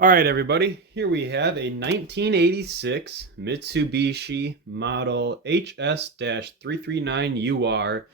All right, everybody, here we have a 1986 Mitsubishi model HS-339UR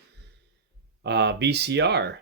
VCR.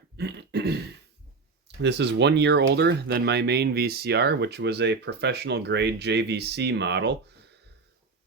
This is 1 year older than my main VCR, which was a professional grade JVC model.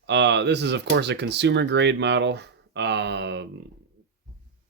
This is, of course, a consumer grade model,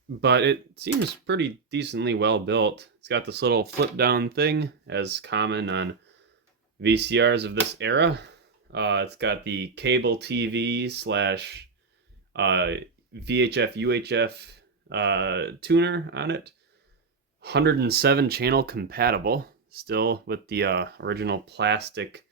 but it seems pretty decently well built. It's got this little flip down thing, as common on VCRs of this era. It's got the cable TV slash VHF UHF tuner on it. 107 channel compatible, still with the original plastic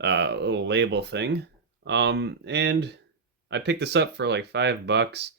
little label thing. And I picked this up for like $5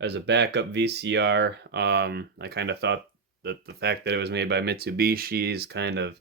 as a backup VCR. I kind of thought that the fact that it was made by Mitsubishi is kind of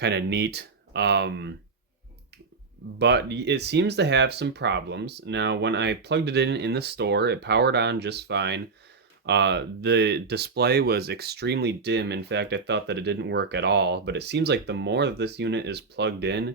neat. But it seems to have some problems. Now, when I plugged it in the store, it powered on just fine. The display was extremely dim. In fact, I thought that it didn't work at all, but it seems like the more that this unit is plugged in,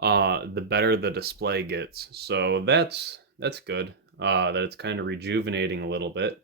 the better the display gets. So that's good, that it's kind of rejuvenating a little bit.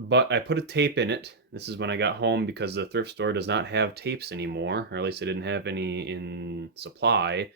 But I put a tape in it. This is when I got home because the thrift store does not have tapes anymore, or at least they didn't have any in supply.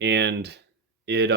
And it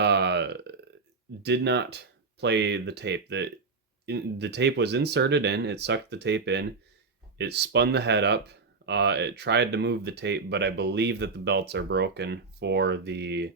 did not play the tape. The tape was inserted in, it sucked the tape in, it spun the head up, it tried to move the tape, but I believe that the belts are broken for the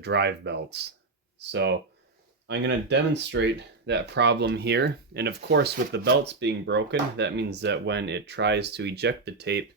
drive belts. So I'm going to demonstrate that problem here. And of course, with the belts being broken, that means that when it tries to eject the tape,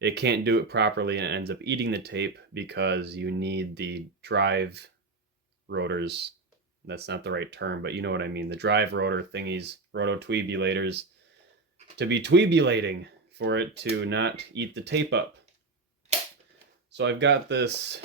it can't do it properly and it ends up eating the tape because you need the drive rotors. That's not the right term, but you know what I mean. The drive rotor thingies, rototubulators, to be tubulating for it to not eat the tape up. So I've got this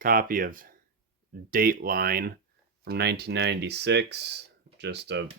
copy of Dateline from 1996, just a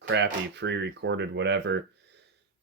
crappy pre-recorded whatever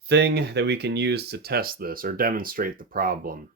thing that we can use to test this or demonstrate the problem.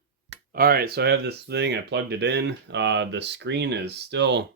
All right, so I have this thing, I plugged it in. The screen is still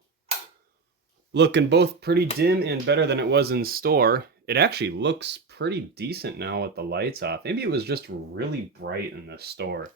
looking both pretty dim and better than it was in store. It actually looks pretty decent now with the lights off. Maybe it was just really bright in the store.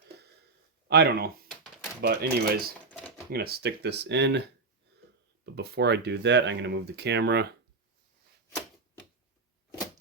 I don't know. But anyways, I'm going to stick this in. But before I do that, I'm going to move the camera.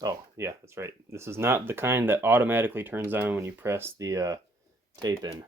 Oh, yeah, that's right. This is not the kind that automatically turns on when you press the tape in.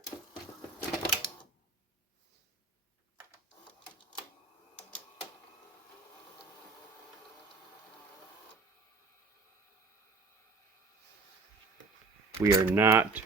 We are not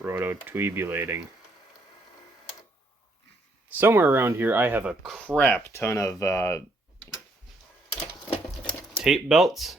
rototubulating. Somewhere around here, I have a crap ton of tape belts,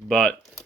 but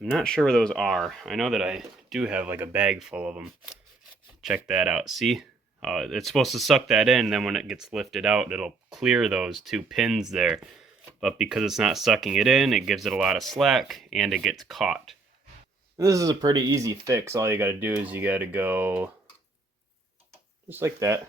I'm not sure where those are. I know that I do have like a bag full of them. Check that out. See? It's supposed to suck that in, then when it gets lifted out, it'll clear those two pins there. But because it's not sucking it in, it gives it a lot of slack, and it gets caught. This is a pretty easy fix. All you gotta do is you gotta go just like that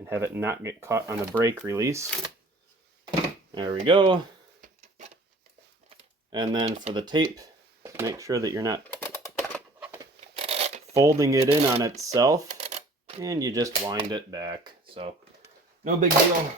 and have it not get caught on the brake release. There we go. And then for the tape, make sure that you're not folding it in on itself, and you just wind it back. So no big deal.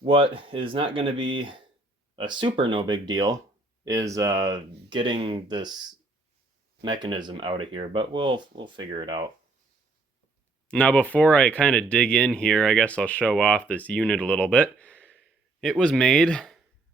What is not going to be a super no big deal is getting this mechanism out of here, but we'll figure it out. Now, before I kind of dig in here, I guess I'll show off this unit a little bit. It was made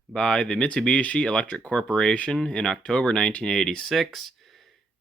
by the Mitsubishi Electric Corporation in October 1986.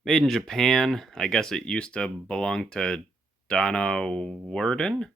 Made in Japan. I guess it used to belong to Donna Worden at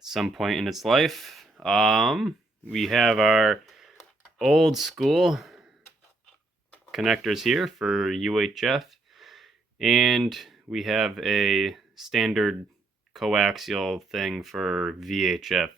some point in its life. We have our old school connectors here for UHF, and we have a standard coaxial thing for VHF.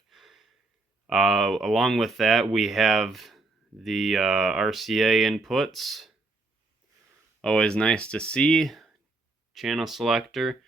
Along with that, we have the RCA inputs. Always nice to see. Channel selector.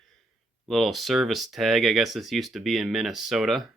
Little service tag. I guess this used to be in Minnesota.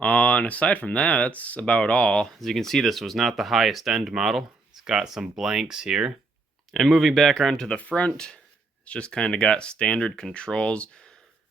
And aside from that, that's about all. As you can see, this was not the highest end model. It's got some blanks here. And moving back around to the front, it's just kind of got standard controls.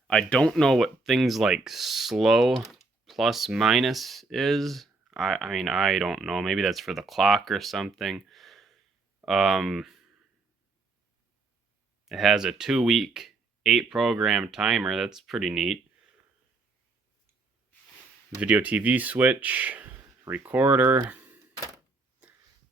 I don't know what things like slow, plus, minus is. I mean, I don't know. Maybe that's for the clock or something. It has a 2-week, 8-program timer. That's pretty neat. Video TV switch, recorder.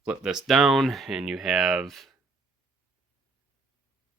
Flip this down and you have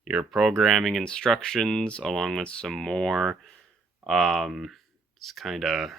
your programming instructions along with some more kind of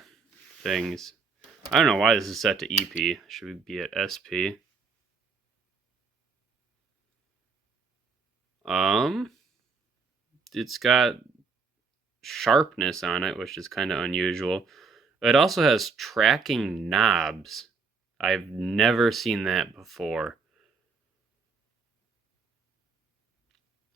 things. I don't know why this is set to EP. Should be at SP. It's got sharpness on it, which is kind of unusual. It also has tracking knobs. I've never seen that before.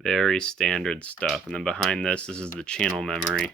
Very standard stuff. And then behind this is the channel memory.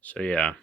So yeah.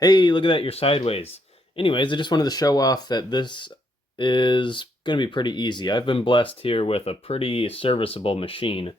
Hey, look at that, you're sideways. Anyways, I just wanted to show off that this is going to be pretty easy. I've been blessed here with a pretty serviceable machine.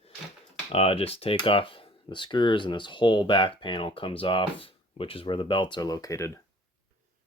Just take off the screws and this whole back panel comes off, which is where the belts are located.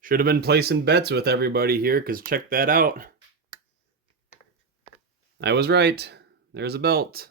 Should have been placing bets with everybody here, because check that out. I was right. There's a belt.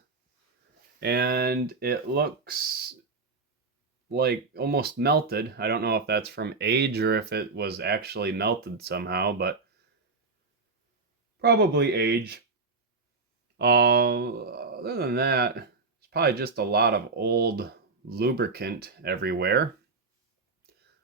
And it looks like almost melted. I don't know if that's from age or if it was actually melted somehow, but probably age. Other than that, it's probably just a lot of old lubricant everywhere.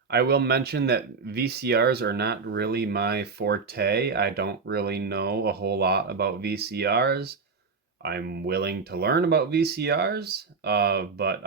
I will mention that VCRs are not really my forte. I don't really know a whole lot about VCRs. I'm willing to learn about VCRs, but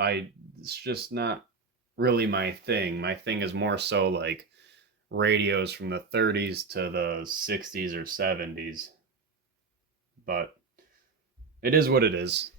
it's just not really my thing. My thing is more so like radios from the 30s to the 60s or 70s. But it is what it is.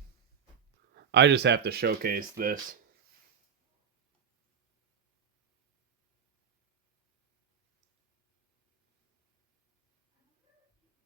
I just have to showcase this.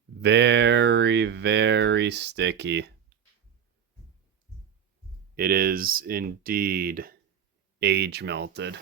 Very, very sticky. It is indeed age melted.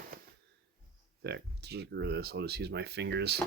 In fact, screw this. I'll just use my fingers.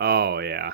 Oh, yeah.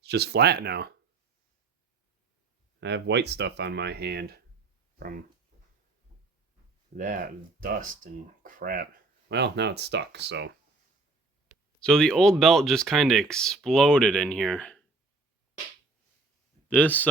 It's just flat now. I have white stuff on my hand from that dust and crap. Well, now it's stuck, so. So the old belt just kind of exploded in here. This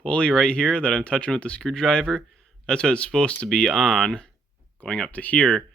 pulley right here that I'm touching with the screwdriver, that's what it's supposed to be on, going up to here.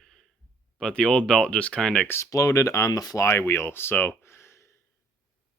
But the old belt just kind of exploded on the flywheel, so.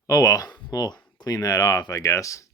Oh well, we'll clean that off, I guess.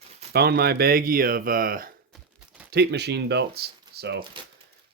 Found my baggie of tape machine belts, so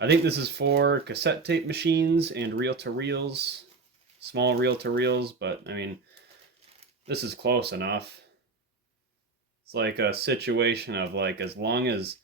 I think this is for cassette tape machines and reel-to-reels, small reel-to-reels, but I mean, this is close enough. It's like a situation of like, as long as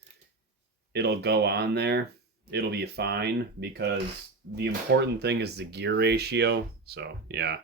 it'll go on there, it'll be fine, because the important thing is the gear ratio, so yeah.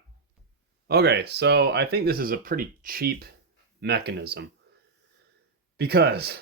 Okay, so I think this is a pretty cheap mechanism, because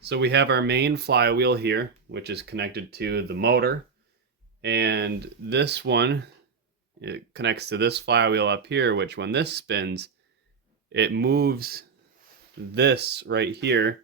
so we have our main flywheel here, which is connected to the motor, and this one, it connects to this flywheel up here, which when this spins, it moves this right here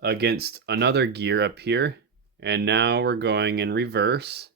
against another gear up here, and now we're going in reverse.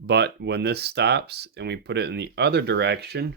But when this stops and we put it in the other direction,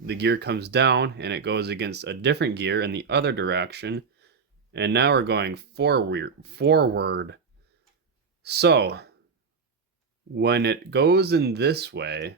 the gear comes down and it goes against a different gear in the other direction. And now we're going forward. So when it goes in this way,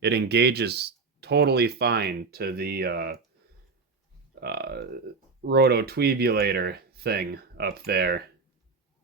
it engages totally fine to the rototubulator thing up there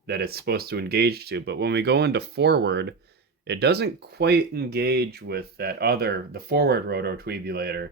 that it's supposed to engage to. But when we go into forward, it doesn't quite engage with the forward rototubulator,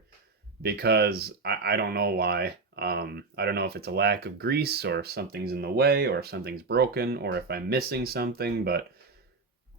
because I don't know why. I don't know if it's a lack of grease, or if something's in the way, or if something's broken, or if I'm missing something, but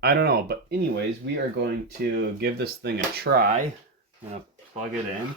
I don't know. But anyways, we are going to give this thing a try. I'm going to plug it in.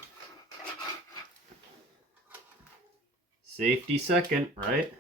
Safety second, right?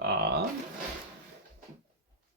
I'm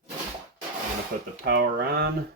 going to put the power on.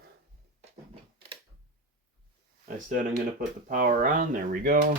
I said I'm going to put the power on. There we go.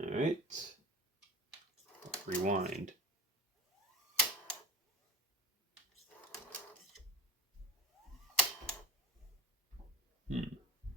All right. Rewind.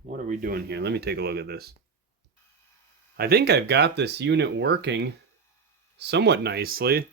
What are we doing here? Let me take a look at this. I think I've got this unit working somewhat nicely.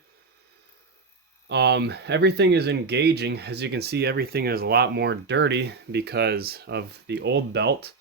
Everything is engaging. As you can see, everything is a lot more dirty because of the old belt,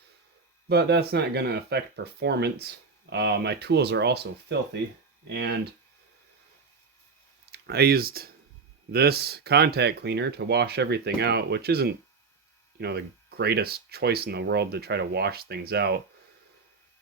but that's not going to affect performance. My tools are also filthy, and I used this contact cleaner to wash everything out, which isn't, the greatest choice in the world to try to wash things out.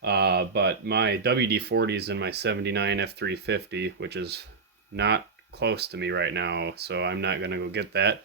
But my WD-40 and my 79 F350, which is not close to me right now, so I'm not gonna go get that.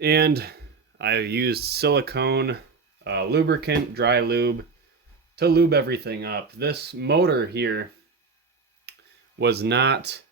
And I used silicone lubricant, dry lube, to lube everything up. This motor here was not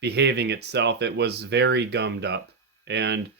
behaving itself. It was very gummed up, and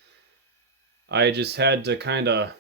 I just had to kind of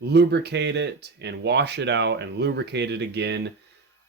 lubricate it and wash it out and lubricate it again,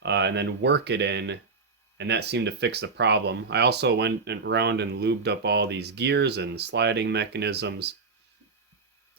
and then work it in, and that seemed to fix the problem. I also went around and lubed up all these gears and sliding mechanisms,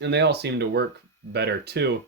and they all seem to work better too.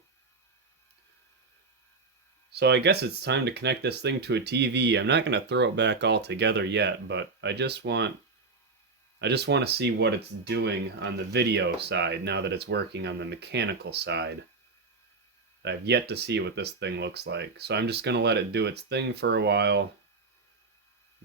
So I guess it's time to connect this thing to a TV. I'm not going to throw it back all together yet, but I just want to see what it's doing on the video side now that it's working on the mechanical side. I've yet to see what this thing looks like. So I'm just going to let it do its thing for a while,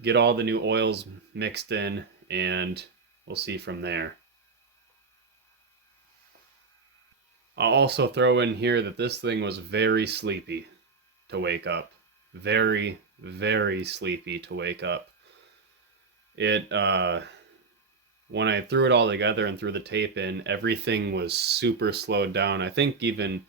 get all the new oils mixed in, and we'll see from there. I'll also throw in here that this thing was very sleepy to wake up. Very, very sleepy to wake up. When I threw it all together and threw the tape in, everything was super slowed down. I think even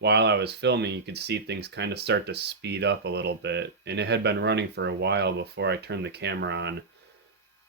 while I was filming, you could see things kind of start to speed up a little bit. And it had been running for a while before I turned the camera on.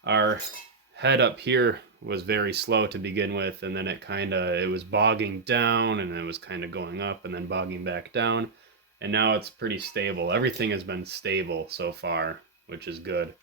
Our head up here was very slow to begin with, and then it was bogging down, and it was kind of going up and then bogging back down. And now it's pretty stable. Everything has been stable so far, which is good.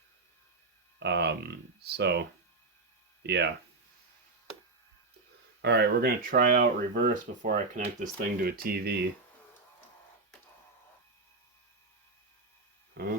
So yeah. All right, we're going to try out reverse before I connect this thing to a TV. Huh?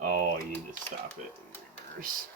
Oh, you need to stop it in reverse.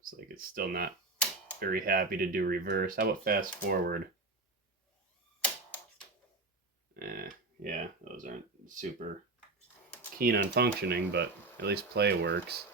Looks like it's still not very happy to do reverse. How about fast forward? Yeah, those aren't super keen on functioning, but at least play works.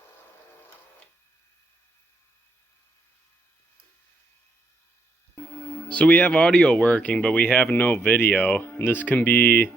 So we have audio working, but we have no video, and this can be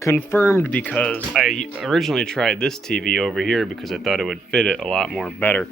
confirmed because I originally tried this TV over here because I thought it would fit it a lot more better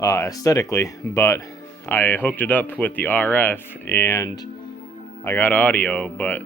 aesthetically, but I hooked it up with the RF and I got audio, but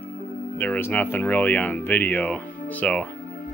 there was nothing really on video. So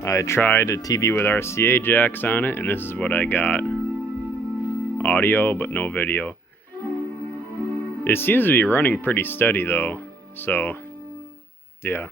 I tried a TV with RCA jacks on it, and this is what I got. Audio, but no video. It seems to be running pretty steady though, so yeah.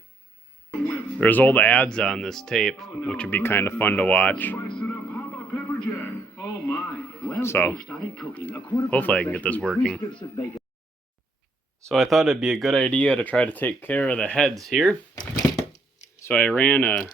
There's old ads on this tape, which would be kind of fun to watch. So hopefully I can get this working. So I thought it'd be a good idea to try to take care of the heads here. So I ran a,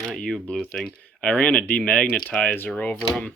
not you blue thing, I ran a demagnetizer over them.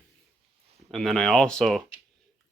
And then I also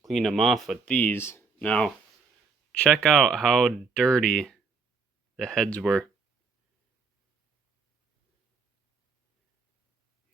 cleaned them off with these. Now, check out how dirty the heads were.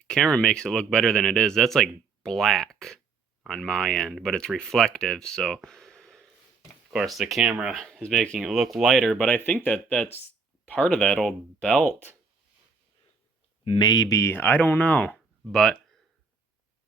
The camera makes it look better than it is. That's like black on my end, but it's reflective, so of course the camera is making it look lighter, but I think that's part of that old belt. Maybe, I don't know, but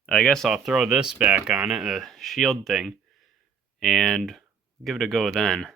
I guess I'll throw this back on it, the shield thing, and give it a go then.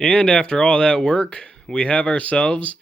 And after all that work, we have ourselves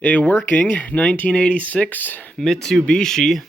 a working 1986 Mitsubishi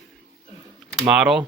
model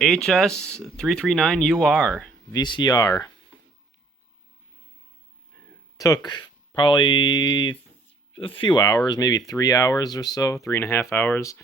HS339UR VCR. Took probably a few hours, maybe 3 hours or so, 3.5 hours.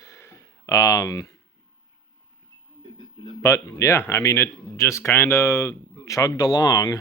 But yeah, I mean, it just kind of chugged along.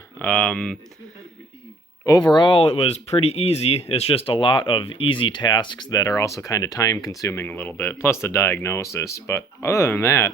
Overall, it was pretty easy. It's just a lot of easy tasks that are also kind of time consuming a little bit, plus the diagnosis. But other than that,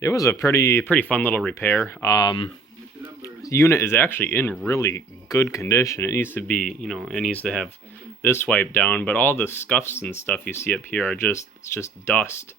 it was a pretty fun little repair. The unit is actually in really good condition. It needs to be, it needs to have this wiped down, but all the scuffs and stuff you see up here are it's just dust.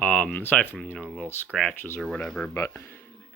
Aside from, little scratches or whatever, but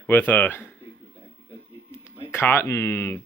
with a cotton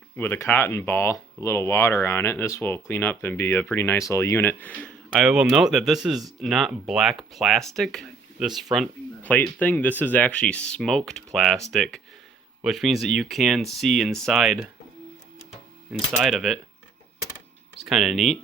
ball, a little water on it, this will clean up and be a pretty nice little unit. I will note that this is not black plastic, this front plate thing. This is actually smoked plastic, which means that you can see inside of it. It's kind of neat.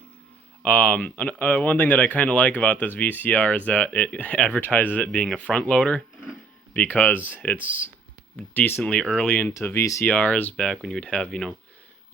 One thing that I kind of like about this VCR is that it advertises it being a front loader, because it's decently early into VCRs, back when you'd have,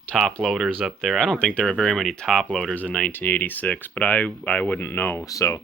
top loaders up there. I don't think there were very many top loaders in 1986, but I wouldn't know, so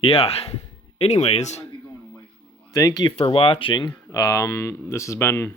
yeah. Anyways, thank you for watching. This has been,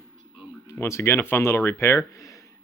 once again, a fun little repair,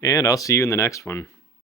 and I'll see you in the next one.